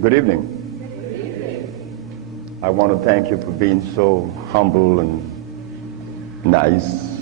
Good evening. I want to thank you for being so humble and nice,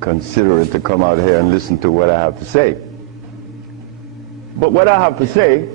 considerate to come out here and listen to what I have to say. But what I have to say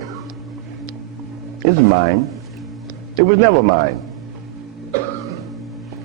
is mine. It was never mine.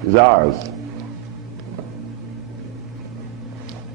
It's ours.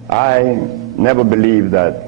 I never believed that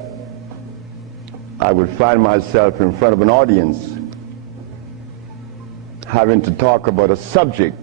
I would find myself in front of an audience having to talk about a subject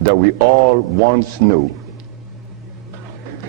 that we all once knew.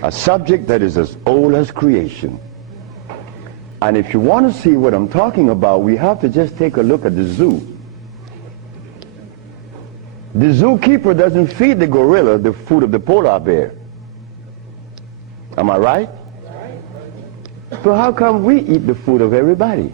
A subject that is as old as creation. And if you want to see what I'm talking about, we have to just take a look at the zoo. The zookeeper doesn't feed the gorilla the food of the polar bear. Am I right? So how come we eat the food of everybody?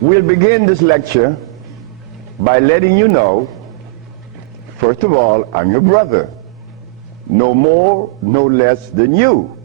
We'll begin this lecture by letting you know, first of all, I'm your brother. No more, no less than you.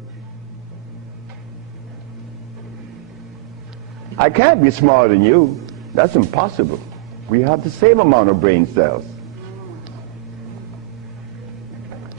I can't be smarter than you. That's impossible. We have the same amount of brain cells.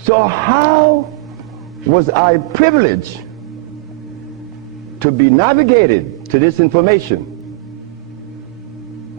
So how was I privileged to be navigated to this information?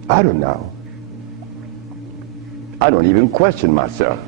I don't know. I don't even question myself.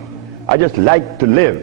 I just like to live.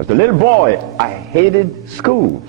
As a little boy, I hated school.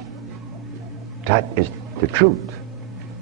That is the truth.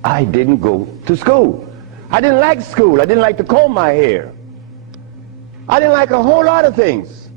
I didn't go to school. I didn't like school. I didn't like to comb my hair. I didn't like a whole lot of things.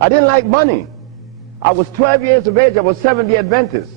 I didn't like money. I was 12 years of age. I was Seventh-day Adventist.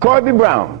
Corby Brown.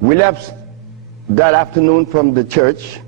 We left that afternoon from the church.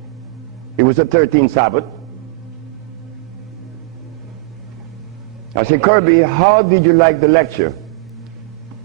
It was the 13th Sabbath. I said, Kirby, how did you like the lecture?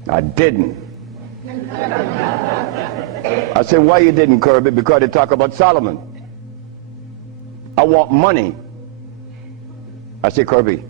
I didn't. I said, why you didn't, Kirby? Because they talk about Solomon. I want money. I said, Kirby,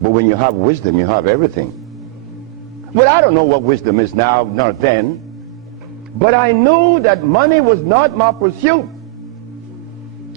but when you have wisdom, you have everything. Well, I don't know what wisdom is now, nor then. But I knew that money was not my pursuit.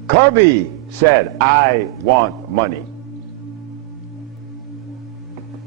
Kirby said, I want money.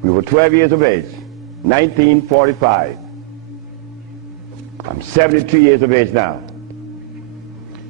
We were 12 years of age, 1945. I'm 73 years of age now.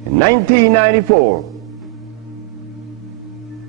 In 1994,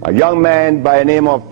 a young man by the name of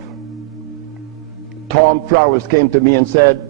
Tom Flowers came to me and said,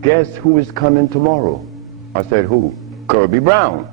guess who is coming tomorrow? I said, who? Kirby Brown.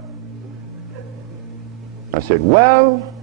I said, well,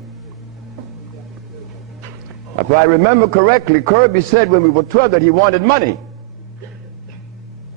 if I remember correctly, Kirby said when we were 12 that he wanted money.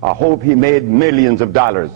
I hope he made millions of dollars.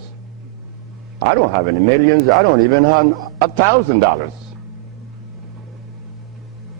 I don't have any millions. I don't even have $1,000.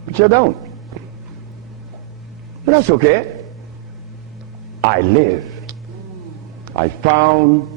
But you don't. But that's okay. I live. I found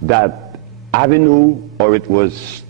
that avenue, or it was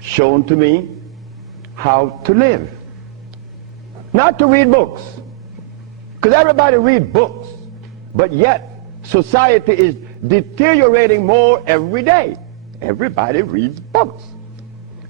shown to me how to live. Not to read books. Because everybody reads books. But yet, society is deteriorating more every day. Everybody reads books.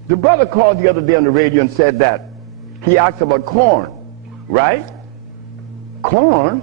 The brother called the other day on the radio and said that he asked about corn, right? Corn?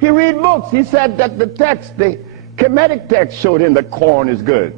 He read books. He said that the text, the Kemetic text showed him that corn is good.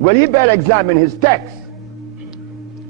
Well, he better examine his text,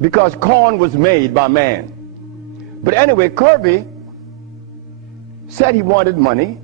because corn was made by man. But anyway, Kirby said he wanted money.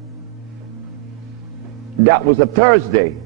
That was a Thursday.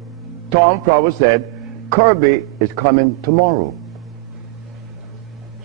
Tom Flowers said, Kirby is coming tomorrow.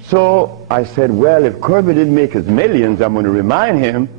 So I said, well, if Kirby didn't make his millions, I'm going to remind him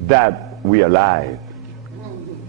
that we are alive.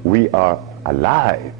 We are alive.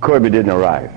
Kirby didn't arrive.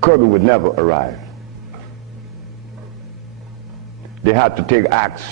Kirby would never arrive. They had to take axe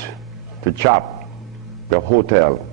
to chop the hotel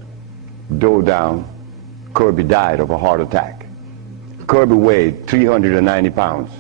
door down. Kirby died of a heart attack. Kirby weighed 390 pounds.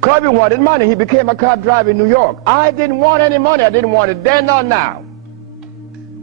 Kirby wanted money. He became a cab driver in New York. I didn't want any money. I didn't want it then nor now.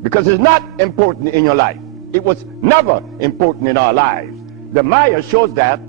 Because it's not important in your life. It was never important in our lives. The Maya shows that.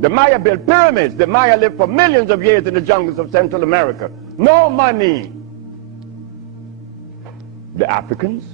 The Maya built pyramids. The Maya lived for millions of years in the jungles of Central America. No money. The Africans?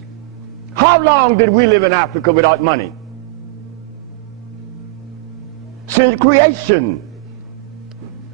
How long did we live in Africa without money? Since creation.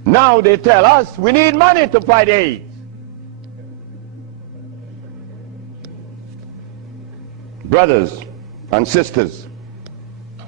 Now they tell us we need money to fight AIDS. Brothers and sisters,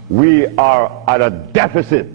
we are at a deficit,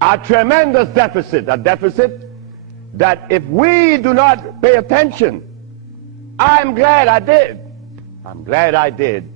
a tremendous deficit, a deficit that if we do not pay attention, I'm glad I did. I'm glad I did,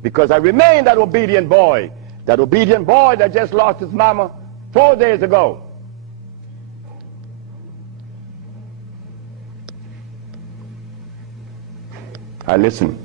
because I remain that obedient boy that just lost his mama 4 days ago. I listen.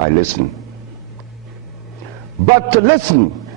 I listen. But to listen,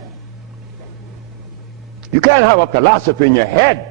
you can't have a philosophy in your head.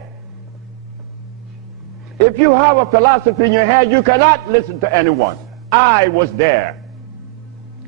If you have a philosophy in your head, you cannot listen to anyone. I was there.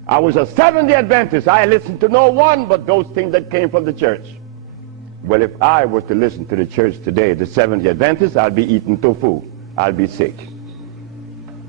I was a Seventh-day Adventist. I listened to no one but those things that came from the church. Well, if I was to listen to the church today, the Seventh-day Adventists, I'll be eating tofu. I'll be sick.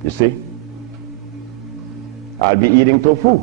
You see? I'll be eating tofu.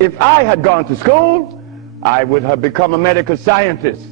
If I had gone to school, I would have become a medical scientist.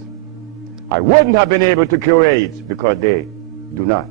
I wouldn't have been able to cure AIDS, because they do not.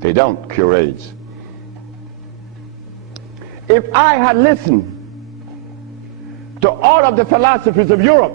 They don't cure AIDS. If I had listened to all of the philosophies of Europe,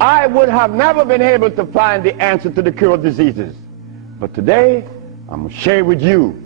I would have never been able to find the answer to the cure of diseases. But today, I'm going to share with you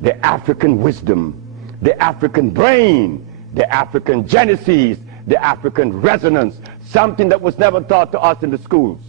the African wisdom, the African brain, the African genesis, the African resonance, something that was never taught to us in the schools.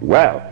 Well,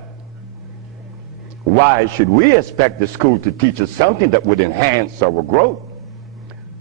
why should we expect the school to teach us something that would enhance our growth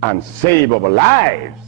and save our lives?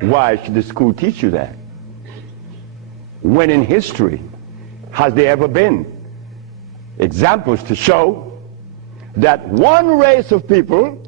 Why should the school teach you that? When in history has there ever been examples to show that one race of people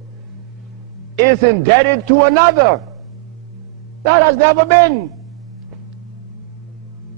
is indebted to another? That has never been.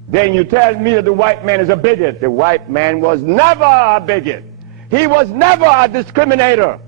Then you tell me that the white man is a bigot. The white man was never a bigot. He was never a discriminator.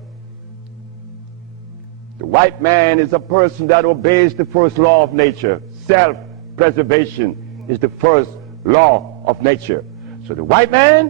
The white man is a person that obeys the first law of nature. Self-preservation is the first law of nature. So the white man,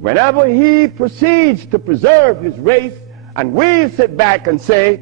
whenever he proceeds to preserve his race, and we sit back and say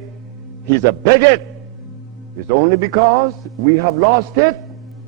he's a bigot, it's only because we have lost it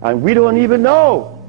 and we don't even know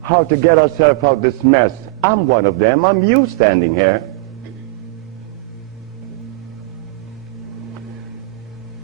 how to get ourselves out of this mess. I'm one of them. I'm you standing here.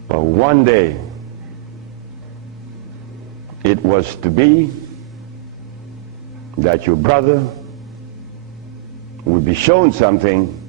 But one day it was to be that your brother would be shown something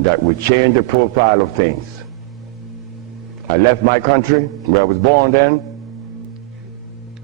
that would change the profile of things. I left my country, where I was born then.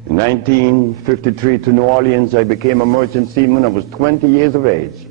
In 1953 to New Orleans, I became a merchant seaman. I was 20 years of age.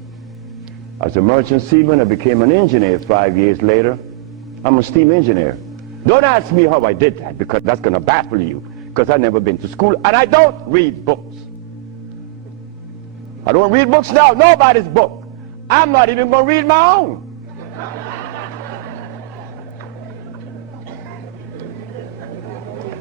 As a merchant seaman, I became an engineer 5 years later. I'm a steam engineer. Don't ask me how I did that, because that's going to baffle you, because I've never been to school, and I don't read books. I don't read books now, nobody's book. I'm not even going to read my own.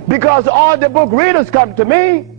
Because all the book readers come to me,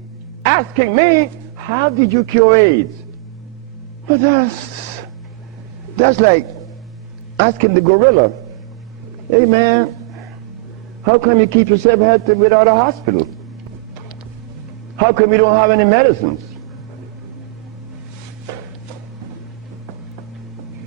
asking me, how did you cure AIDS? Well, that's like asking the gorilla, hey man, how come you keep yourself healthy without a hospital? How come you don't have any medicines?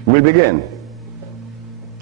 We'll begin.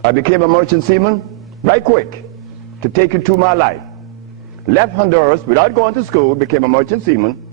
I became a merchant seaman right quick to take you through my life. Left Honduras without going to school, became a merchant seaman,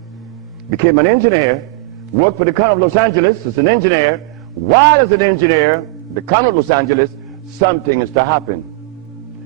became an engineer, worked for the County of Los Angeles as an engineer. While as an engineer, the County of Los Angeles something is to happen.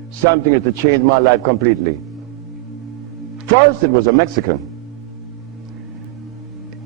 Something is to change my life completely. First, it was a Mexican.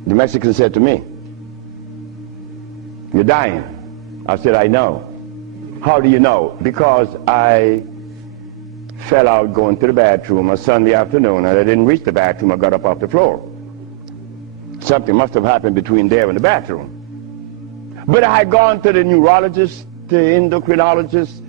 The Mexican said to me, "You're dying." I said, "I know." "How do you know?" "Because I fell out going to the bathroom a Sunday afternoon, and I didn't reach the bathroom. I got up off the floor. Something must have happened between there and the bathroom." But I had gone to the neurologist, the endocrinologist,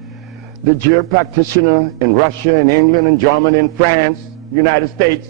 the GER practitioner in Russia, in England, in Germany, in France, United States.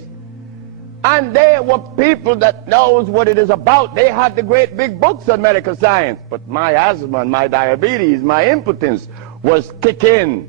And they were people that knows what it is about. They had the great big books on medical science. But my asthma and my diabetes, my impotence was kicking.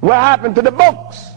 What happened to the books?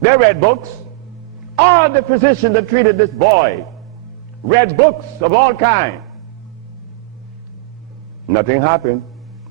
They read books. All the physicians that treated this boy read books of all kinds. Nothing happened.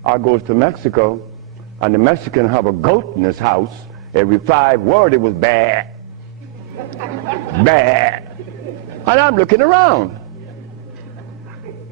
I goes to Mexico, and the Mexican have a goat in his house. Every 5 words it was bad, bad. And I'm looking around.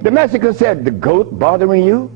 The Mexican said, "The goat bothering you?"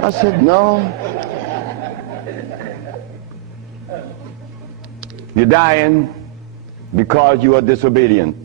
I said, "No." "You're dying because you are disobedient."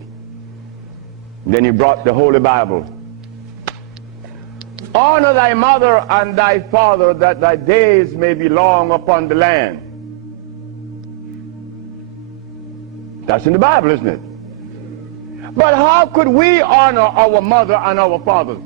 Then he brought the Holy Bible. "Honor thy mother and thy father, that thy days may be long upon the land." That's in the Bible, isn't it? But how could we honor our mother and our fathers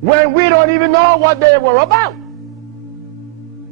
when we don't even know what they were about?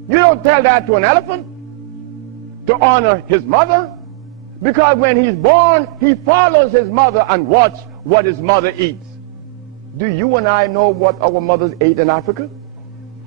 You don't tell that to an elephant, to honor his mother, because when he's born, he follows his mother and watch what his mother eats. Do you and I know what our mothers ate in Africa?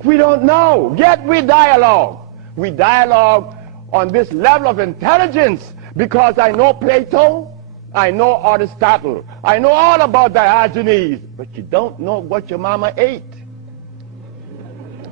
We don't know, yet we dialogue. We dialogue on this level of intelligence because I know Plato, I know Aristotle, I know all about Diogenes, but you don't know what your mama ate.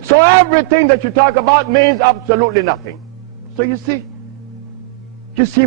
So everything that you talk about means absolutely nothing. So you see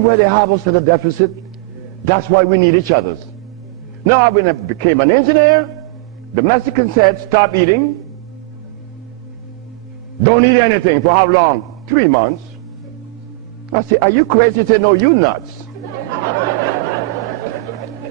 where they have us at a deficit? That's why we need each other. Now, when I became an engineer, the Mexican said, "Stop eating. Don't eat anything." For how long? 3 months. I said, "Are you crazy?" He said, "No, you nuts."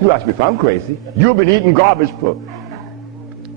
You ask me if I'm crazy. You've been eating garbage for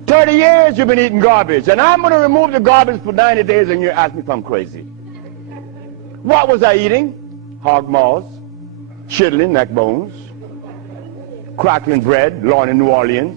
30 years. You've been eating garbage. And I'm going to remove the garbage for 90 days, and you ask me if I'm crazy. What was I eating? Hog maws, chitlin, neck bones, crackling bread, Lorne in New Orleans.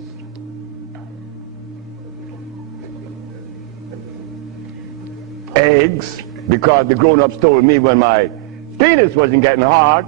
Eggs, because the grown-ups told me when my penis wasn't getting hard,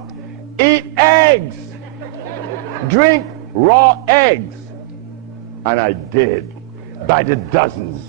eat eggs, drink raw eggs. And I did, by the dozens.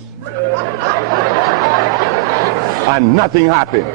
And nothing happened.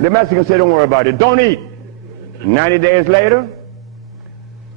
The Mexican said, "Don't worry about it, don't eat." 90 days later,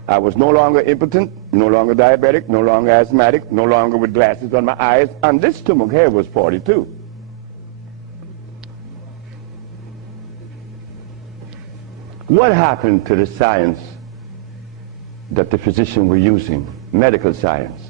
I was no longer impotent, no longer diabetic, no longer asthmatic, no longer with glasses on my eyes, and this stomach hair was 42. What happened to the science that the physicians were using, medical science?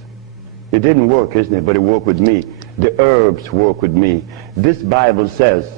It didn't work, isn't it? But it worked with me. The herbs work with me. This Bible says,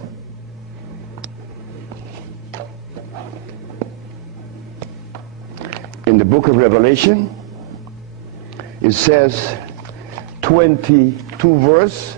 in the book of Revelation, it says 22 verse,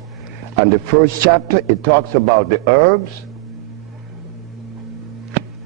and the first chapter, it talks about the herbs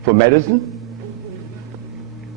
for medicine.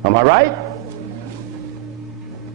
Am I right?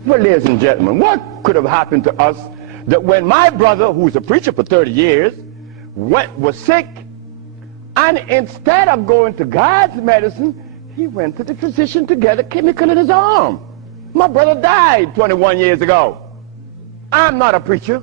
Well, ladies and gentlemen, what could have happened to us that when my brother, who's a preacher for 30 years, was sick, and instead of going to God's medicine, he went to the physician to get a chemical in his arm. My brother died 21 years ago. I'm not a preacher.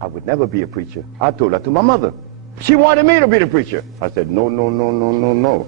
I would never be a preacher. I told that to my mother. She wanted me to be the preacher. I said, no, no, no, no, no, no.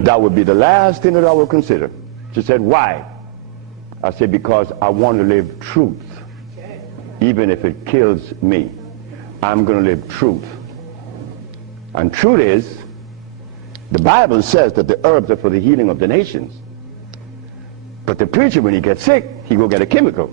That would be the last thing that I would consider. She said, why? I said, because I want to live truth. Even if it kills me, I'm going to live truth. And truth is, the Bible says that the herbs are for the healing of the nations. But the preacher, when he gets sick, he go get a chemical.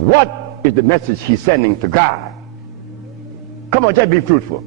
What is the message he's sending to God? Come on, just be fruitful.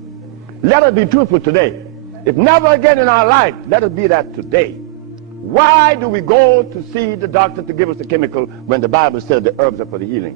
Let us be truthful today. If never again in our life, let us be that today. Why do we go to see the doctor to give us a chemical when the Bible says the herbs are for the healing?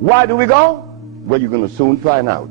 Why do we go? Well, you're going to soon find out.